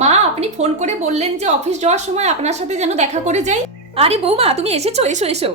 মা আপনি ফোন করে বললেন যে অফিস যাওয়ার সময় আপনার সাথে যেন দেখা করে যাই। আরে বৌমা তুমি এসেছো, এসো এসো।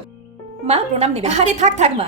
মা প্রণাম নেবে। আরে থাক থাক মা।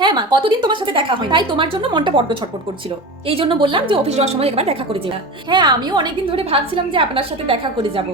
হ্যাঁ মা, কতদিন তোমার সাথে দেখা হয়, তাই তোমার জন্য মনটা বড্ড ছটফট করছিল। এই জন্য বললাম যে অফিস যাওয়ার সময় একবার দেখা করে যাই। হ্যাঁ আমিও অনেকদিন ধরে ভাবছিলাম যে আপনার সাথে দেখা করে যাব।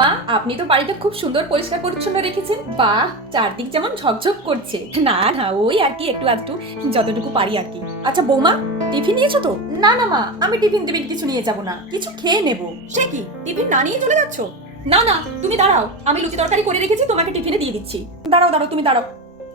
মা আপনি তো বাড়িটা খুব সুন্দর পরিষ্কার পরিচ্ছন্ন রেখেছেন। বাহ, চারদিক যেমন ঝকঝক করছে। না না ওই আর কি, একটু আধটু যতটুকু পারি আর কি। আচ্ছা বৌমা টিফিন নিয়েছো তো? না না মা, আমি টিফিন টিফিন কিছু নিয়ে যাব না, কিছু খেয়ে নেব। সে কি, টিফিন না নিয়ে চলে যাচ্ছো? না না তুমি দাঁড়াও, আমি লুচি তরকারি করে রেখেছি, তোমাকে টিফিনে দিয়ে দিচ্ছি। দাঁড়াও দাঁড়াও তুমি দাঁড়াও।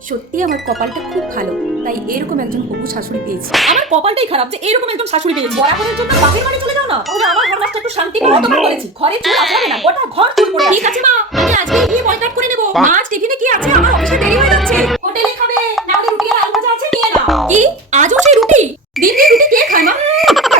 সত্যি আমার কপালটা খুব ভালো, তাই এরকম একজন হবু শাশুড়ি পেয়েছি। আমার কপালটাই খারাপ যে এরকম একজন শাশুড়ি পেয়েছি। বরাবরের জন্য বাপের বাড়ি চলে যাও না, তাহলে আমার ঘর রাস্তা একটু শান্তি মতো করেছি। ঘরে চুল আসবে না, গোটা ঘর চুল পড়ে। ঠিক আছে মা, আমি আজকে গিয়ে বল কাট করে নেব। মাছ টিফিনে কি আছে, আমার অফিসে দেরি হয়ে যাচ্ছে। হোটেলে খাবে না হলে রুটি আর আলু ভাজা আছে নিয়ে নাও। কি আজও সেই রুটি? দিন দিন রুটি কে খায় মা?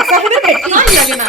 সাহেবের পেট ভালো লাগে না।